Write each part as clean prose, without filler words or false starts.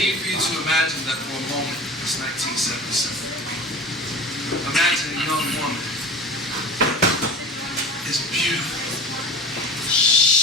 need for you to imagine that for a moment it's 1977. Imagine a young woman is beautiful.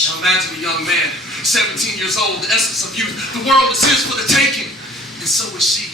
Now imagine a young man, 17 years old, the essence of youth. The world is his for the taking, and so is she.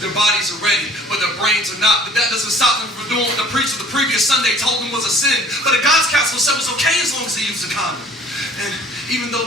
Their bodies are ready, but their brains are not. But that doesn't stop them from doing what the preacher the previous Sunday told them was a sin. But the God's counsel said it was okay as long as they used a condom. And even though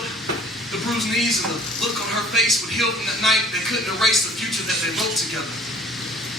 the bruised knees and the look on her face would heal from that night, they couldn't erase the future that they wrote together.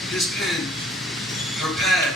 His pen, her pad,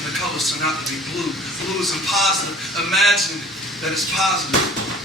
and the colors turn out to be blue. Blue is in positive. Imagine that it's positive.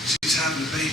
She's having a baby.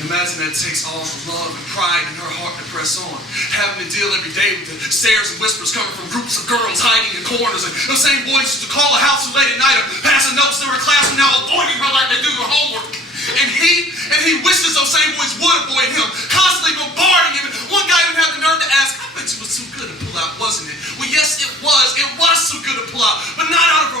And imagine that it takes all the love and pride in her heart to press on. Having to deal every day with the stares and whispers coming from groups of girls hiding in corners. And those same boys used to call her house too late at night or passing notes to her class and now avoiding her like they do their homework. And he wishes those same boys would avoid him, constantly bombarding him. And one guy even had the nerve to ask, I bet you it was too good to pull out, wasn't it? Well, yes, it was. It was too good to pull out, but not out of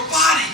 her body.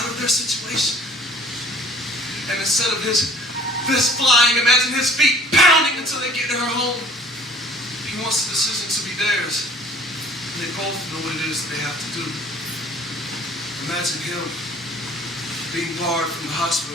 Out of their situation. And instead of his fist flying, imagine his feet pounding until they get to her home. He wants the decision to be theirs. And they both know what it is that they have to do. Imagine him being barred from the hospital.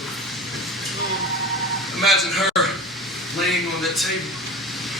Imagine her laying on that table,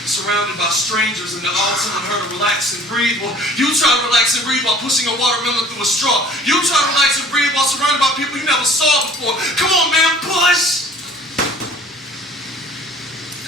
surrounded by strangers, and they're all telling her to relax and breathe. Well, you try to relax and breathe while pushing a watermelon through a straw. You try to relax and breathe while surrounded by people you never saw before. Come on, man, push!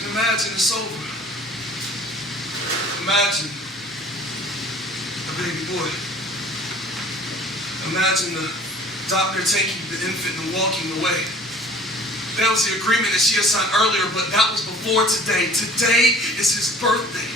And imagine it's over. Imagine a baby boy. Imagine the doctor taking the infant and walking away. That was the agreement that she had signed earlier, but that was before today. Today is his birthday.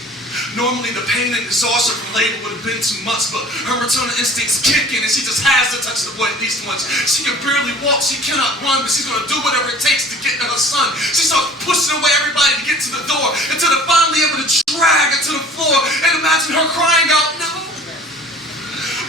Normally the pain and exhaustion from labor would have been too much, but her maternal instincts kick in and she just has to touch the boy at least once. She can barely walk, she cannot run, but she's going to do whatever it takes to get to her son. She starts pushing away everybody to get to the door until they're finally able to drag her to the floor. And imagine her crying out, no,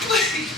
please,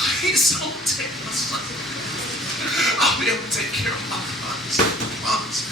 please don't take my son. I'll be able to take care of my promise. I promise.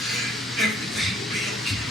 Everything will be okay.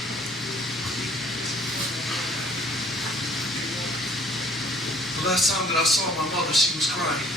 The last time that I saw my mother, she was crying.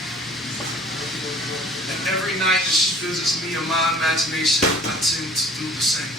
And every night that she visits me in my imagination, I tend to do the same.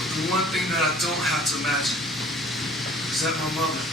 But the one thing that I don't have to imagine is that my mother,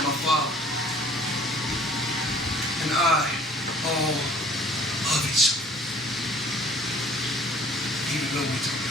my father, and I all love each other, even though we don't.